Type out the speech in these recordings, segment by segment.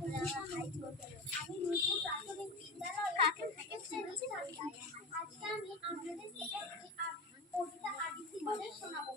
আমি নিজে প্রাথমিক বিদ্যালয়ে আজকে আমি আপনাদেরকে একটি কবিতা আবৃত্তি করে শোনাবো।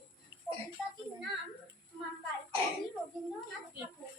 কবিতাটির নাম মাকাল, কবি রবীন্দ্রনাথ ঠাকুর।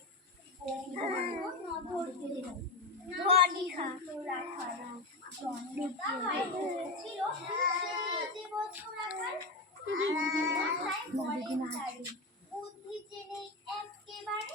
বুদ্ধি জেনে একেবারে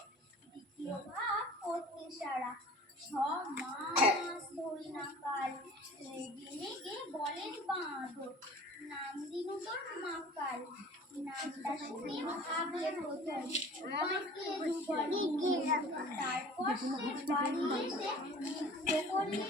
দ্বিতীয় ভাগ করতে সারা 6 মাস ধরি না কাল লেগে লেগে বলেন বাঁদর নাম দিনু তোর মাকাল। নামটা শুনে ভাবলে প্রথম তারপর সে বাড়ি এসে করলে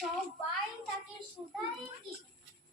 সবাই তাকে শুধায় কি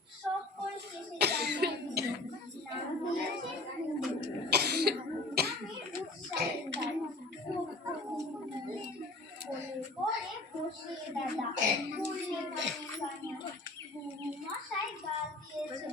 সকল শেষে করে বসে দাদা মশাই গাল দিয়েছে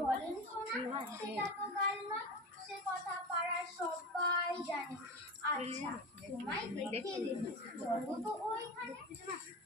বলেন সেটা তো গাল নয়, সে কথা পাড়ার সবাই জানে। আচ্ছা তোমায় দেখে দেবে চলো তো ওইখানে।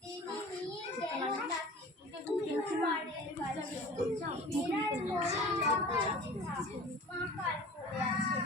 তিনি নিয়ে গেল তাকে কুকুরবাড়ির কাছে। মাকাল পড়ে আছে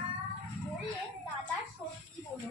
বললে দাদা সত্যি বলো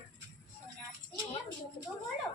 শোনাতে মন্দ হলো।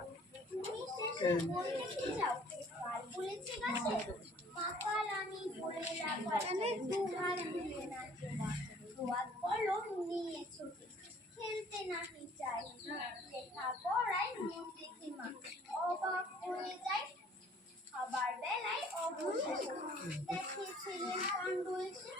তুমি শেষে বলতে কি চাও কাল বলেছে গাছে। মাকাল আমি বলে রাখালে দুহাত দিলে না দোয়াত কলম নিয়ে ছোটে খেলতে নাহি চাই। লেখা পড়ায় মুখ দেখে মা অবাক হয়ে যায়। খাবার বেলায় অবশেষে দেখে ছেলের কাণ্ড এসে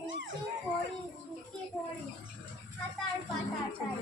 নিচে পড়ে ঝুঁকে পড়ে খাতার পাতাটাই